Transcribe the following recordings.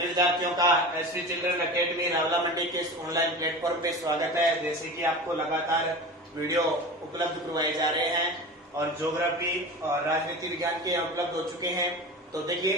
सभी विद्यार्थियों का एसवी चिल्ड्रन अकेडमी रावला मंडी के इस ऑनलाइन प्लेटफॉर्म पे स्वागत है। जैसे कि आपको लगातार वीडियो उपलब्ध करवाए जा रहे हैं और ज्योग्राफी और राजनीति विज्ञान के उपलब्ध हो चुके हैं। तो देखिए,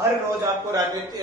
हर रोज आपको राजनीति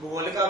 भूगोल का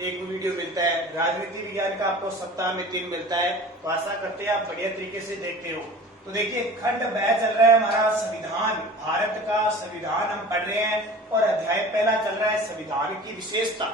एक वीडियो मिलता है, राजनीति विज्ञान का आपको सप्ताह में 3 मिलता है। तो आशा करते हैं आप बढ़िया तरीके से देखते हो। तो देखिए, खंड वह चल रहा है हमारा संविधान, भारत का संविधान हम पढ़ रहे हैं और अध्याय पहला चल रहा है संविधान की विशेषता।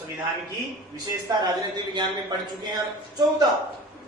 संविधान की विशेषता राजनीति विज्ञान में पढ़ चुके हैं और 14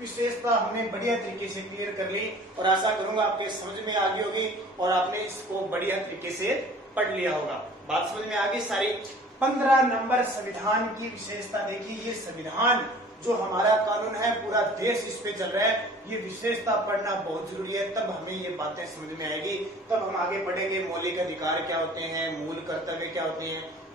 विशेषता हमने बढ़िया तरीके से क्लियर कर ली और आशा करूंगा आपके समझ में आ गई होगी और आपने इसको बढ़िया तरीके से पढ़ लिया होगा। बात समझ में आ गई सारी। 15 नंबर संविधान की विशेषता देखिए, ये संविधान जो हमारा कानून है पूरा देश इस पे चल रहा है, ये विशेषता पढ़ना बहुत जरूरी है, तब हमें ये बातें समझ में आएगी। तब हम आगे पढ़ेंगे मौलिक अधिकार क्या होते हैं, मूल कर्तव्य क्या होते हैं,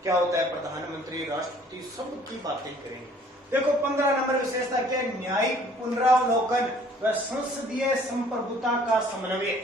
क्या होता है प्रधानमंत्री, राष्ट्रपति, सबकी बातें करेंगे। देखो 15 नंबर विशेषता क्या है, न्यायिक पुनरावलोकन व संसदीय संप्रभुता का समन्वय।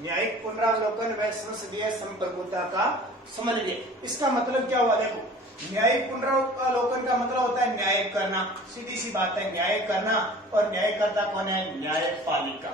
न्यायिक पुनरावलोकन व संसदीय संप्रभुता का समन्वय, इसका मतलब क्या हुआ? देखो, न्यायिक पुनरावलोकन का मतलब होता है न्याय करना, सीधी सी बात है, न्याय करना। और न्यायकर्ता कौन है? न्यायपालिका।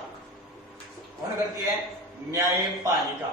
कौन करती है? न्यायपालिका।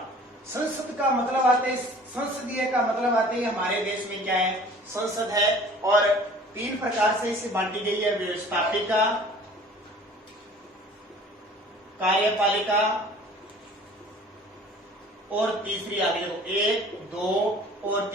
संसद का मतलब आते हैं, संसदीय का मतलब आते हैं हमारे देश में क्या है? संसद है और 3 प्रकार से इसे बांटी गई है, व्यवस्थापिका, कार्यपालिका और तीसरी आ गई 1, 2 और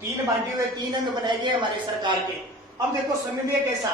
3 बांटे हुए 3 अंग बनाए गए हमारे सरकार के। अब देखो समन्वय कैसा?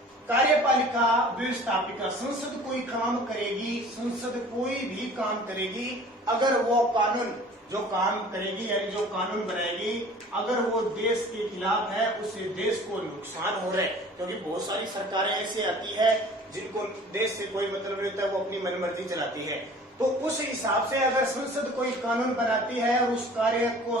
कार्यपालिका, व्यवस्थापिका, संसद कोई काम करेगी, संसद कोई भी काम करेगी, अगर वो कानून जो काम करेगी यानी जो कानून बनाएगी, अगर वो देश के खिलाफ है, उससे देश को नुकसान हो रहा है। क्योंकि बहुत सारी सरकारें ऐसी आती है जिनको देश से कोई मतलब नहीं होता, वो अपनी मनमर्जी चलाती है। तो उस हिसाब से अगर संसद कोई कानून बनाती है और उस कार्य को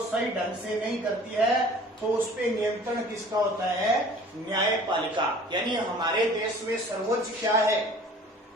सही ढंग से नहीं करती है, तो उस पे नियंत्रण किसका होता है? न्यायपालिका। यानी हमारे देश में सर्वोच्च क्या है?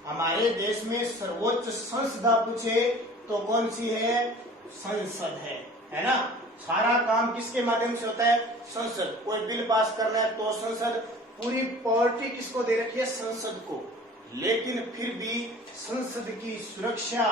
हमारे देश में सर्वोच्च संसदा पूछे तो कौन सी है? संसद है ना। सारा काम किसके माध्यम से होता है? संसद। कोई बिल पास करना है तो संसद, पूरी पार्टी किसको दे रखी है? संसद को। लेकिन फिर भी संसद की सुरक्षा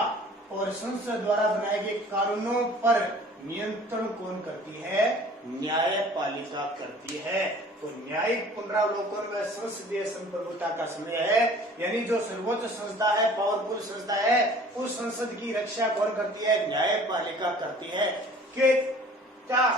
और संसद द्वारा बनाए गए कानूनों पर नियंत्रण कौन करती है? न्यायपालिका करती है। तो न्यायिक पुनरावलोकन व संसदीय संप्रभुता का समय है, यानी जो सर्वोच्च संस्था है, पावरफुल संस्था है, उस संसद की रक्षा कौन करती है? न्यायपालिका करती है। क्या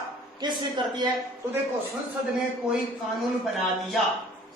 किससे करती है? तो देखो, संसद ने कोई कानून बना दिया,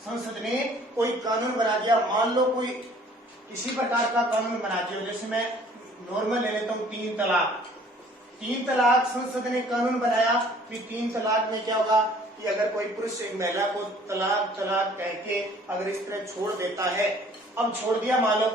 संसद ने कोई कानून बना दिया, मान लो कोई किसी प्रकार का कानून बनाते हो, जैसे मैं नॉर्मल ले लेता हूँ 3 तलाक। 3 तलाक संसद ने कानून बनाया, फिर 3 तलाक में क्या होगा कि अगर कोई पुरुष एक महिला को तलाक तलाक कह के अगर इस तरह छोड़ देता है, अब छोड़ दिया मान लो,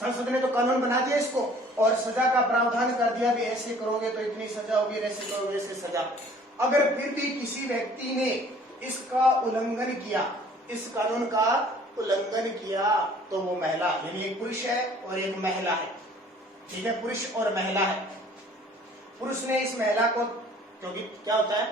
संसद ने तो कानून बना दिया इसको और सजा का प्रावधान कर दिया, भी ऐसे करोगे तो इतनी सजा होगी, ऐसे करोगे ऐसे सजा। अगर फिर भी किसी व्यक्ति ने इसका उल्लंघन किया, इस कानून का उल्लंघन किया, तो वो महिला, यानी एक पुरुष है और एक महिला है, ठीक है, पुरुष और महिला है। पुरुष ने इस महिला को, क्योंकि क्या होता है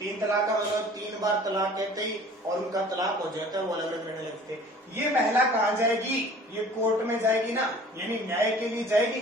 3 तलाक का मतलब 3 बार तलाक कहते ही और उनका तलाक हो जाता है, वो अलग अलग रहने लगते। ये महिला कहाँ जाएगी? ये कोर्ट में जाएगी ना, यानी न्याय के लिए जाएगी।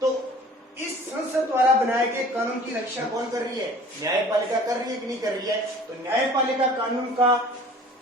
तो इस संसद द्वारा बनाए गए कानून की रक्षा कौन कर रही है? न्यायपालिका कर रही है कि नहीं कर रही है? तो न्यायपालिका कानून का,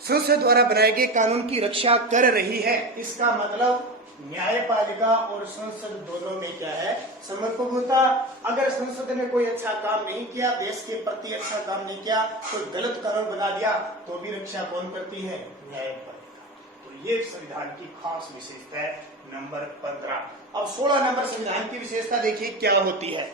संसद द्वारा बनाए गए कानून की रक्षा कर रही है। इसका मतलब न्यायपालिका और संसद दोनों में क्या है? समप्रभुता। अगर संसद ने कोई अच्छा काम नहीं किया, देश के प्रति अच्छा काम नहीं किया, कोई गलत कानून बना दिया, तो भी रक्षा कौन करती है? न्यायपालिका। तो ये संविधान की खास विशेषता है नंबर 15। अब 16 नंबर संविधान की विशेषता देखिए क्या होती है।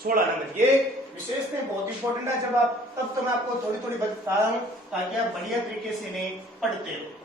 16 नंबर, ये विशेषताएं बहुत इंपॉर्टेंट है, जब आप तब तो मैं आपको थोड़ी थोड़ी बता रहा हूँ ताकि आप बढ़िया तरीके से इन्हें पढ़ते हो।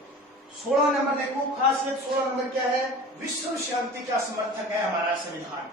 16 नंबर देखो, खासियत 16 नंबर क्या है? विश्व शांति का समर्थक है हमारा संविधान।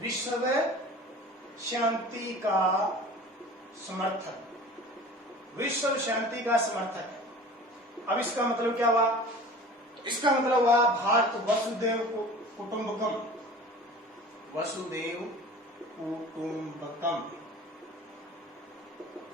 विश्व शांति का समर्थक, विश्व शांति का समर्थक है। अब इसका मतलब क्या हुआ? इसका मतलब हुआ भारत वसुदेव कुटुंबकम, वसुदेव कुटुंबकम,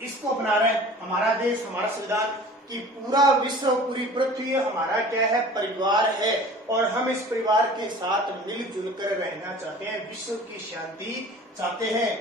इसको अपना रहे हैं। हमारा देश, हमारा संविधान कि पूरा विश्व, पूरी पृथ्वी हमारा क्या है, परिवार है, और हम इस परिवार के साथ मिलजुल कर रहना चाहते हैं, विश्व की शांति चाहते हैं।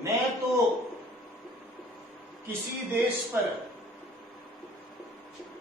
मैं तो किसी देश पर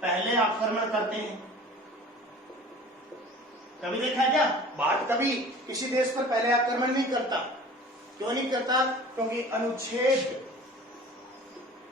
पहले आक्रमण करते हैं, कभी देखा क्या? भारत कभी किसी देश पर पहले आक्रमण नहीं करता। क्यों नहीं करता? क्योंकि अनुच्छेद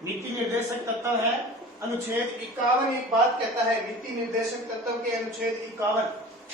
नीति निर्देशक तत्व है, अनुच्छेद 51 एक बात कहता है, नीति निर्देशक तत्व के अनुच्छेद 51।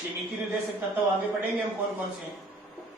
ये नीति निर्देशक तत्व आगे पढ़ेंगे हम कौन कौन से हैं।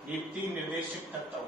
नीति निर्देशक तत्व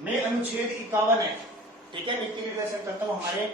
में अनुच्छेद 51 है, ठीक है। नीति निर्देशक तत्व हमारे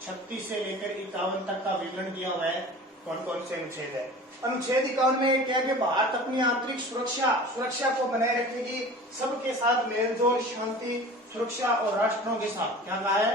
36 से लेकर 51 तक का विवरण दिया हुआ है, कौन कौन से अनुच्छेद है। अनुच्छेद 51 में क्या है कि भारत अपनी आंतरिक सुरक्षा को बनाए रखेगी, सबके साथ मेलजोल, शांति, सुरक्षा और राष्ट्रों के साथ, क्या कहा है,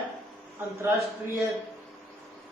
अंतर्राष्ट्रीय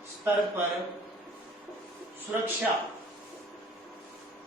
स्तर पर सुरक्षा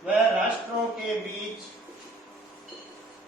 व राष्ट्रों के बीच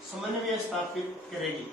समन्वय स्थापित करेगी,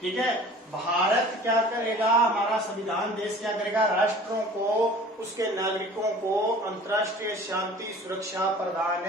ठीक है। भारत क्या करेगा, हमारा संविधान देश क्या करेगा, राष्ट्रों को, उसके नागरिकों को अंतर्राष्ट्रीय शांति सुरक्षा प्रदान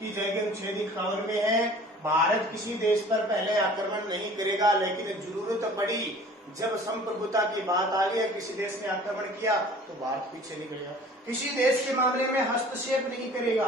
की जाएगी। अनुच्छेद 51 में है, भारत किसी देश पर पहले आक्रमण नहीं करेगा, लेकिन जरूरत पड़ी, जब संप्रभुता की बात आ गई, किसी देश ने आक्रमण किया तो भारत पीछे नहीं करेगा। किसी देश के मामले में हस्तक्षेप नहीं करेगा,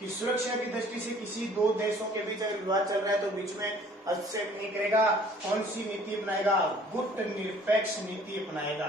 कि सुरक्षा की दृष्टि से किसी दो देशों के बीच अगर विवाद चल रहा है तो बीच में हस्तक्षेप नहीं करेगा। कौन सी नीति अपनाएगा, गुट निरपेक्ष नीति अपनाएगा।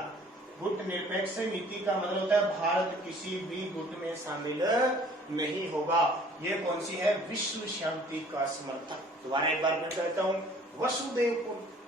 गुट निरपेक्ष नीति का मतलब होता है भारत किसी भी गुट में शामिल नहीं होगा। ये कौन सी है, विश्व शांति का समर्थक। दोबारा एक बार मैं कहता हूँ, वसुदेव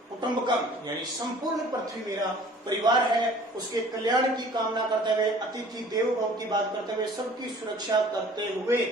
कुटुंबकम, यानी संपूर्ण पृथ्वी मेरा परिवार है, उसके कल्याण की कामना करते हुए, अतिथि देवो भव की बात करते हुए, सबकी सुरक्षा करते हुए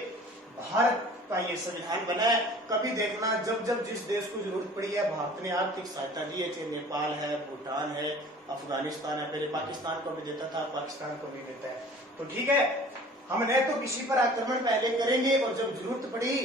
भारत का ये संविधान बना है। कभी देखना, जब जब जिस देश को जरूरत पड़ी है, भारत ने आर्थिक सहायता दी है, चाहे नेपाल है, भूटान है, अफगानिस्तान है, पहले पाकिस्तान को भी देता था, पाकिस्तान को भी देता है। तो ठीक है, हमने तो किसी पर आक्रमण पहले करेंगे, और जब जरूरत पड़ी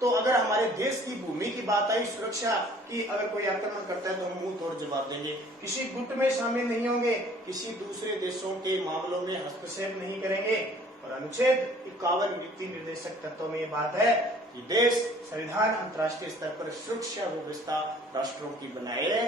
तो अगर हमारे देश की भूमि की बात आई, सुरक्षा की, अगर कोई आक्रमण करता है तो हम मुंह तोड़ जवाब देंगे। किसी गुट में शामिल नहीं होंगे, किसी दूसरे देशों के मामलों में हस्तक्षेप नहीं करेंगे। और अनुच्छेद 51 नीति निर्देशक तत्व में ये बात है कि देश, संविधान अंतर्राष्ट्रीय स्तर पर सुरक्षा व्यवस्था राष्ट्रों की बनाए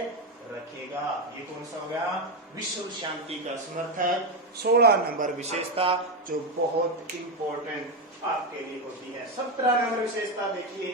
रखेगा। ये कौन सा हो गया, विश्व शांति का समर्थक। 16 नंबर विशेषता जो बहुत इंपॉर्टेंट आपके लिए होती है। 17 नंबर विशेषता देखिए,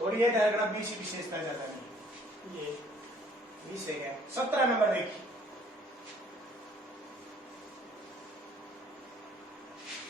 थोड़ी है ध्यान रखना, 20 विशेषता ज्यादा नहीं, ये 20 है। 17 नंबर देखिए,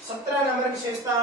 17 नंबर विशेषता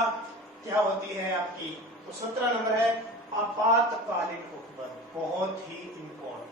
क्या होती है आपकी, तो 17 नंबर है आपातकालीन उपबंध। बहुत ही इंपॉर्टेंट,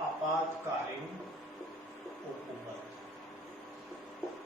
आपातकालीन उपबंध।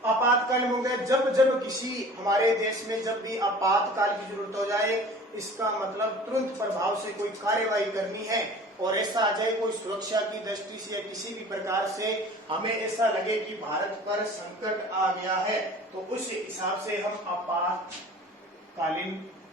आपातकालीन हो गया, जब जब किसी हमारे देश में जब भी आपातकाल की जरूरत हो जाए, इसका मतलब तुरंत प्रभाव से कोई कार्यवाही करनी है, और ऐसा आ जाए कोई सुरक्षा की दृष्टि से या किसी भी प्रकार से हमें ऐसा लगे कि भारत पर संकट आ गया है, तो उस हिसाब से हम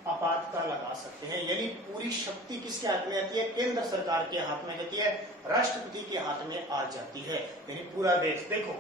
आपातकाल लगा सकते हैं। यानी पूरी शक्ति किसके हाथ में आती है, केंद्र सरकार के हाथ में आती है, राष्ट्रपति के हाथ में आ जाती है। यानी पूरा देश, देखो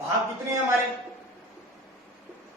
भाग कितने हैं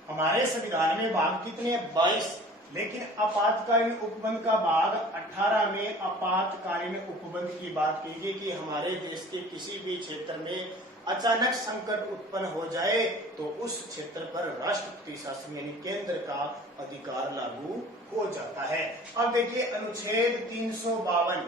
हमारे संविधान में, भाग कितने हैं, 22। लेकिन आपातकालीन उपबंध का भाग 18 में आपातकालीन उपबंध की बात की गई कि हमारे देश के किसी भी क्षेत्र में अचानक संकट उत्पन्न हो जाए तो उस क्षेत्र पर राष्ट्रपति शासन यानी केंद्र का अधिकार लागू हो जाता है। अब देखिए अनुच्छेद 352,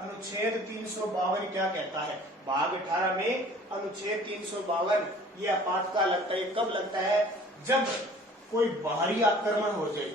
अनुच्छेद 352 क्या कहता है, भाग 18 में अनुच्छेद 352, ये आपातकाल लगता है, कब लगता है, जब कोई बाहरी आक्रमण हो जाए,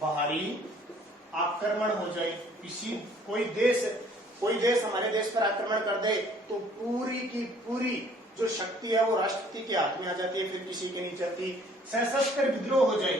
बाहरी आक्रमण हो जाए, किसी कोई देश हमारे देश पर आक्रमण कर दे तो पूरी की पूरी जो शक्ति है वो राष्ट्रपति के हाथ में आ जाती है, फिर किसी के नहीं चलती। सशस्त्र विद्रोह हो जाए,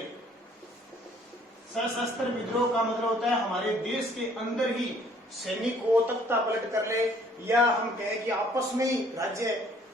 सशस्त्र विद्रोह का मतलब होता है हमारे देश के अंदर ही सैनिक को तख्ता पलट कर ले, या हम कहें कि आपस में ही राज्य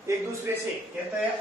एक दूसरे से कहते हैं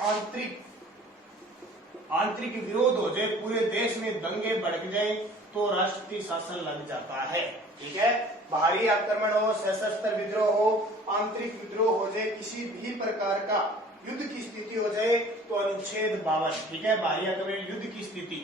आंतरिक विरोध हो जाए, पूरे देश में दंगे भड़क जाए तो राष्ट्रपति शासन लग जाता है। ठीक है, बाहरी आक्रमण हो, सशस्त्र विद्रोह हो, आंतरिक विद्रोह हो जाए, किसी भी प्रकार का युद्ध की स्थिति हो जाए तो अनुच्छेद 52। ठीक है, बाहरी आक्रमण युद्ध की स्थिति,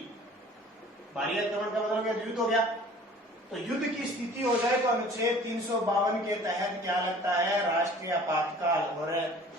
बाहरी आक्रमण का मतलब युद्ध हो गया, तो युद्ध की स्थिति हो जाए तो अनुच्छेद 352 के तहत क्या लगता है, राष्ट्रीय आपातकाल। और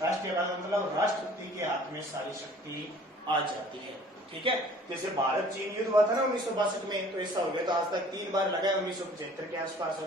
राष्ट्रीय आपातकाल मतलब राष्ट्रपति के हाथ में सारी शक्ति आ जाती है। ठीक है, जैसे भारत चीन युद्ध हुआ था ना 1962 में, तो ऐसा हो गया। तो आज तक 3 बार लगा है, 1975 के आसपास,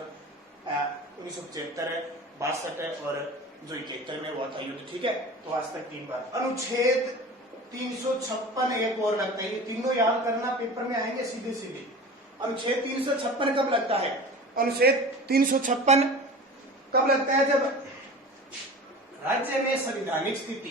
1975, 62 और जो 71 में हुआ था युद्ध। ठीक है, तो आज तक 3 बार। अनुच्छेद 356 एक और लगता है, ये तीनों याद करना, पेपर में आएंगे सीधे सीधे। अनुच्छेद 356 कब लगता है? अनुच्छेद 356 कब लगता है? जब राज्य में संवैधानिक स्थिति,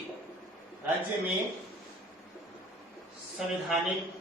राज्य में संवैधानिक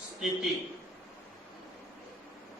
स्थिति,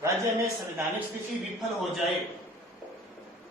राज्य में संवैधानिक स्थिति विफल हो जाए,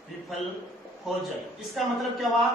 विफल हो जाए। इसका मतलब क्या हुआ?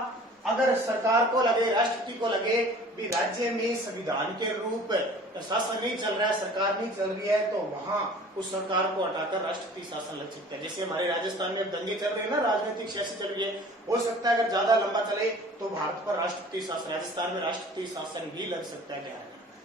अगर सरकार को लगे, राष्ट्रपति को लगे भी राज्य में संविधान के रूप शासन नहीं चल रहा है, सरकार नहीं चल रही है, तो वहां उस सरकार को हटाकर राष्ट्रपति शासन लग सकता है। जैसे हमारे राजस्थान में दंगे चल रहे हैं ना, राजनीतिक सियासत चल रही है, हो सकता है अगर ज्यादा लंबा चले तो भारत पर राष्ट्रपति शासन, राजस्थान में राष्ट्रपति शासन भी लग सकता है।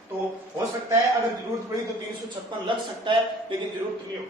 तो हो सकता है अगर जरूरत पड़ी तो 356 लग सकता है, लेकिन जरूरत नहीं हो।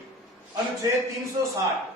अनुच्छेद 360,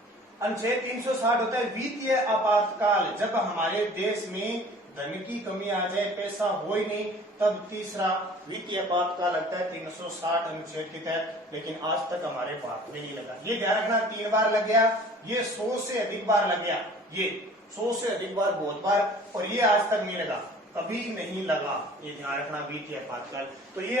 अनुच्छेद 360 होता है वित्तीय आपातकाल। जब हमारे देश में धन की कमी आ जाए, पैसा हो ही नहीं, तब तीसरा वित्तीय आपातकाल लगता है 360 अनुच्छेद के तहत। लेकिन आज तक हमारे भारत में नहीं लगा। ये ध्यान रखना, 3 बार लग गया, ये 100 से अधिक बार लग गया, ये 100 से अधिक बार, बहुत बार, और ये आज तक नहीं लगा, कभी नहीं लगा। ये ध्यान रखना, वित्तीय आपातकाल। तो ये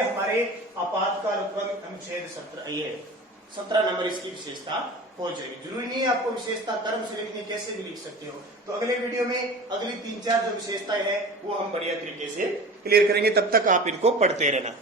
हमारे आपातकाल उपबंध अनुच्छेद 17, ये 17 नंबर इसकी विशेषता हो जाएगी। जरूरी नहीं है आपको विशेषता कर्म से लिखनी, कैसे भी लिख सकते हो। तो अगले वीडियो में अगली 3-4 जो विशेषताएं हैं वो हम बढ़िया तरीके से क्लियर करेंगे। तब तक आप इनको पढ़ते रहना।